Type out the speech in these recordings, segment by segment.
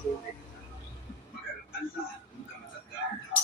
छोड़ने लगा, मगर अल्लाह उनका मददगार था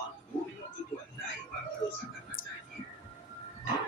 और मोमिनों को तो अल्लाह ही पर भरोसा करना चाहिए।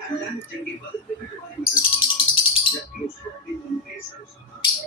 अल्लाह ने जंग बदर में भी तुम्हारी मदद की, जबकि उस वक्त भी तुम बेसर सामान थे।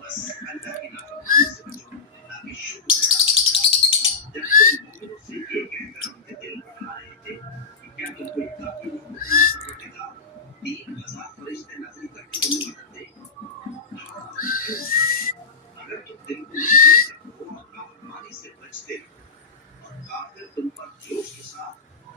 बस अल्लाह की नाफरमानी से बचो ताकि शुक्र अदा करो। जब तुम मोमिनों से ये कहकर उनके दिल बढ़ा रहे थे कि क्या तुम कोई काफी नहीं हो तुम्हारा परवरदिगार 3000 फरिश्ते नाज़िल करके तुम्हें मदद दे। हाँ, क्यों नहीं? अगर तुम दिल को मजबूत रखो और नाफरमानी से बचते रहो और काफिर तुम पर जोश के साथ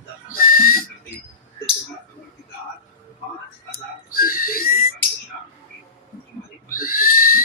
दफा हमला कर दे तो तुम्हारा परवरदिगार 5000 फरिश्ते तुम पर निशान होंगे, तुम्हारी मदद करेंगे।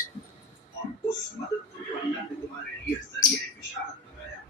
और उस मदद को तो अल्लाह ने तुम्हारे लिए जरिए बिशारत बनाया,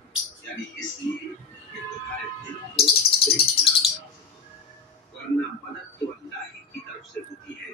यानी इसलिए कि तुम्हारे दिल को इत्मीनान हासिल हो। वरना मदद तो अल्लाह ही की तरफ से होती है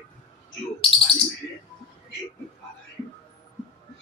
जो गालिब है, हिकमत वाला है।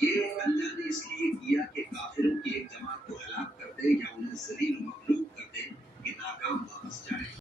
ये अल्लाह ने इसलिए किया कि काफिरों की एक जमात को हलाक कर दे या उन्हें जलील